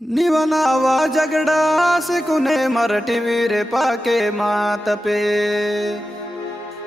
निवनावा झगड़ा से कुने मरटी वीरे पाके मात पे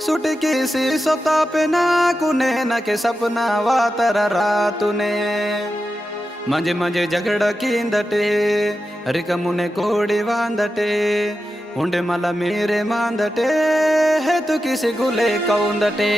सुटकी सी सोता पे ना कुने न के सपना वा तर रातुने मंजे मंजे झगड़ा कींदटे रिक मुने कोड़ी वांदटे उंडे मला मेरे मांदटे है तू किसी गुले कौंदटे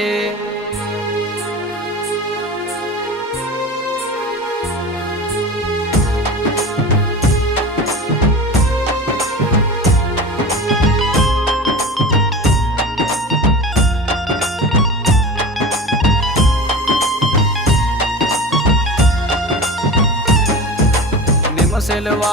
सेलवा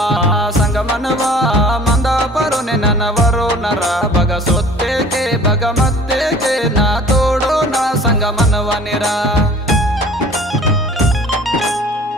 संगमनवा मंदा परोने ननवरो नरा बग सोते के बग मत्ते के ना तोड़ो ना संगमनवा निरा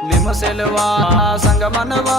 निम सेलवा संगमनवा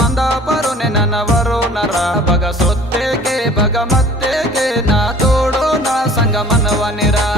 मंदा परोने ननवरो नरा बग सोते के बग मत्ते के ना तोड़ो ना संगमनवा निरा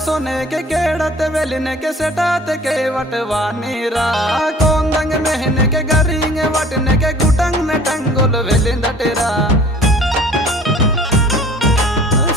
सोने के केड़ते वेलिने के सेटाते के वटवा नीरा कोंदंग मेहने के गरिंगे वटने के गुटंग में टंगुल वेलिंदटेरा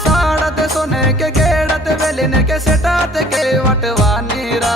साड़ते सोने के केड़ते वेलिने के सेटाते के वटवा नीरा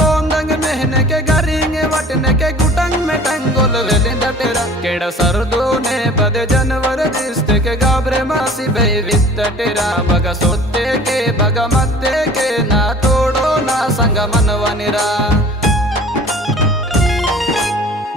कोंदंग मेहने के गरिंगे वटने के गुटंग में टंगुल वेलिंदटेरा केड़ा सरदू ने बदे जनवर जिसते के गाबरे मासी बे वित्तटेरा बग सोते के बग मत्ते के ना तोड़ो ना संगमनवा निरा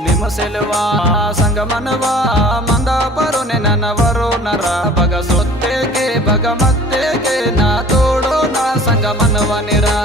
निम सेलवा संगमनवा मंदा परोने ननवरो नरा बग सोते के बग मत्ते के ना तोड़ो ना संगमनवा निरा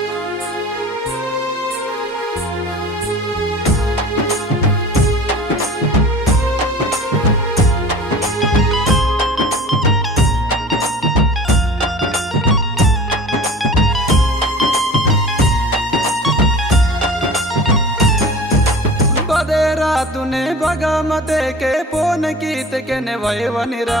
तूने बगा मते के पोन कीत के ने वनिरा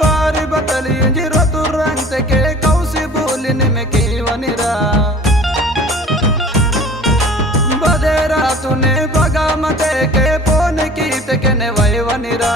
बारी बतली जिरो तू रंग के कौसी बोलिन में की वनिरा बदेरा तूने बगा मते के पोन कीत के ने वनिरा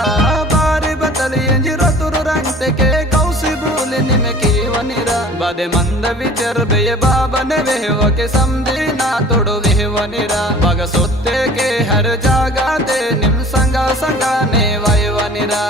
बारी बतली जिरो तू रंग के कौसी बोलिन में की वनिरा बदे मंद विचर बे बाबा ने वेव के समझी ना तोड़ो वेवनिरा बग सोते के हर जागा दे निम संगा संगा ने वायुवनिरा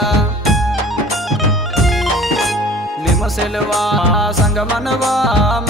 निम सेलवा संगमनवा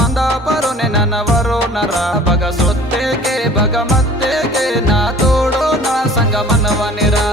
मंदा परोने ननवरो नरा बग सोते के बग मत्ते के ना तोड़ो ना संगमनवा निरा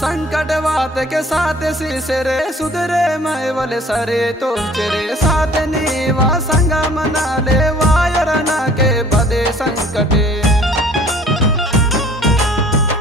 संकट वात के साथ सीसरे सुधरे मैं वाले सरे तो चेरे साथ नीवा संगा मना ले वायरना के बदे संकटे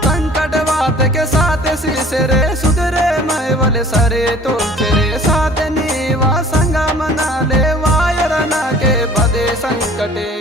संकट वात के साथ सीसरे सुधरे मैं वाले सरे तो चेरे साथ नीवा संगा मना ले वायरना के बदे संकटे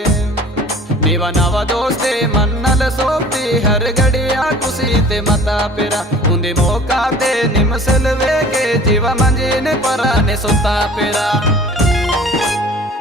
निवा नवा दोस्ते मन्नल सोपती हर गड़िया कुसीते मता पेरा उंदे मौका ते निम सेलवे के जीवा मंजीने पराने सुता पेरा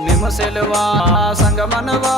निम सेलवा संगमनवा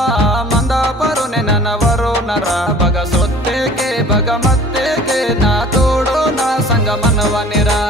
मंदा परोने ननवरो नरा बग सोते के बग मत्ते के ना तोड़ो ना संगमनवा निरा